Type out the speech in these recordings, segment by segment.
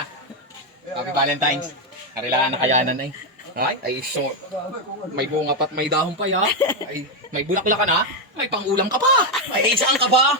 ha. Happy Valentine's. Kailangan na kayanan ay. Ay, so, may bunga pa't may dahon pa ya. Ay, may bulaklak ka na. May pangulam ka pa. Ay, saan ka ba?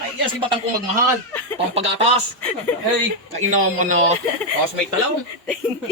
Ay, yan si batang kong magmahal. Pampagatas. Ay, kainom mo na. Tapos may talaw.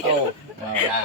Oh, yan.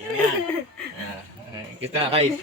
Ayan yan. Kita kay.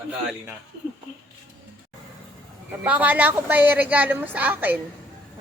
Padali na. Pakala ko ba yung regalo mo sa akin?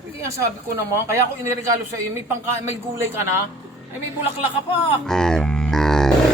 Hindi nga sabi ko naman, kaya ako iniregalo sa iyo, may gulay ka na, ay may bulaklak ka pa.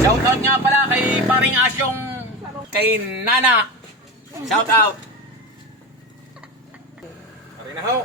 Shoutout nga pala kay paring Asyong, kay Nana. Shoutout. Pare na ho.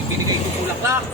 Ibinigay ko bulaklak.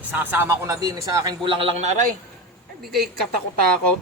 Sasama ko na din sa aking bulanglang na aray. Hindi kay katakot-takot.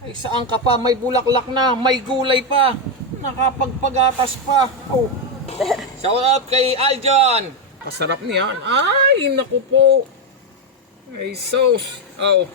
Ay saan ka pa? May bulaklak na, may gulay pa. Nakapagpagatas pa. Oh. Shoutout kay Aljon. Kasarap niyan. Ay, naku po. Ay, sauce. Oh.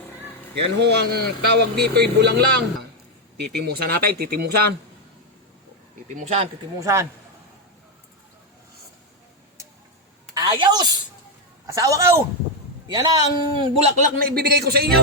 Yan ho ang tawag dito ay bulanglang. Titimusan natin, titimusan. Titimusan. Ayos! Asawa ko. Yan na ang bulaklak na ibinigay ko sa inyo.